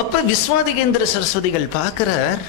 அப்ப விஸ்வாதிகேந்திர சரஸ்வதிகள் பார்க்கிறார்,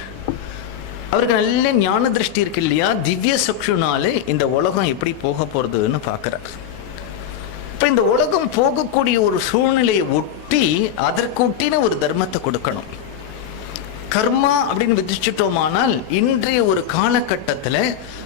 அவருக்கு நல்ல ஞான திருஷ்டி இருக்கு இல்லையா, திவ்ய சக்ஷுனாலே இந்த உலகம் எப்படி போக போறதுன்னு பார்க்கிறார். இப்ப இந்த உலகம் போகக்கூடிய ஒரு சூழ்நிலையை ஒட்டி அதற்கு ஒட்டின ஒரு தர்மத்தை கொடுக்கணும். கர்மா அப்படின்னு விதிச்சுட்டோமானால் இன்றைய ஒரு காலகட்டத்தில்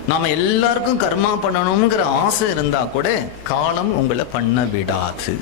நாம எல்லாருக்கும் கர்மா பண்ணணுங்கிற ஆசை இருந்தா கூட காலம் உங்களை பண்ண விடாது.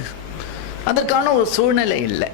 அதற்கான ஒரு சூழ்நிலை இல்லை.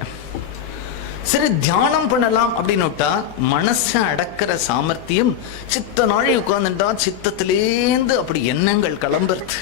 சரி, தியானம் பண்ணலாம் அப்படின்னுட்டா மனசை அடக்கிற சாமர்த்தியம் சித்த நாழி உட்கார்ந்துட்டா சித்தத்திலேந்து அப்படி எண்ணங்கள் கிளம்புறது.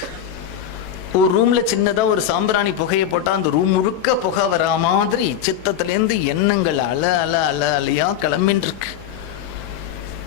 ஒரு ரூம்ல சின்னதா ஒரு சாம்பிராணி புகையை போட்டா அந்த ரூம் முழுக்க புகை வரா மாதிரி சித்தத்திலேருந்து எண்ணங்கள் அல அல அல அலையா கிளம்பின்னு இருக்கு.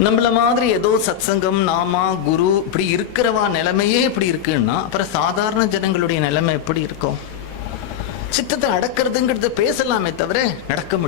நம்மள மாதிரி ஏதோ சத்சங்கம் நாமா குரு இப்படி இருக்கிறவா நிலைமையே இப்படி இருக்குன்னா அப்புறம் சாதாரண ஜனங்களுடைய நிலைமை எப்படி இருக்கும்? சித்தத்தை அடக்கிறதுங்கிறது பேசலாமே தவிர நடக்க முடியும்.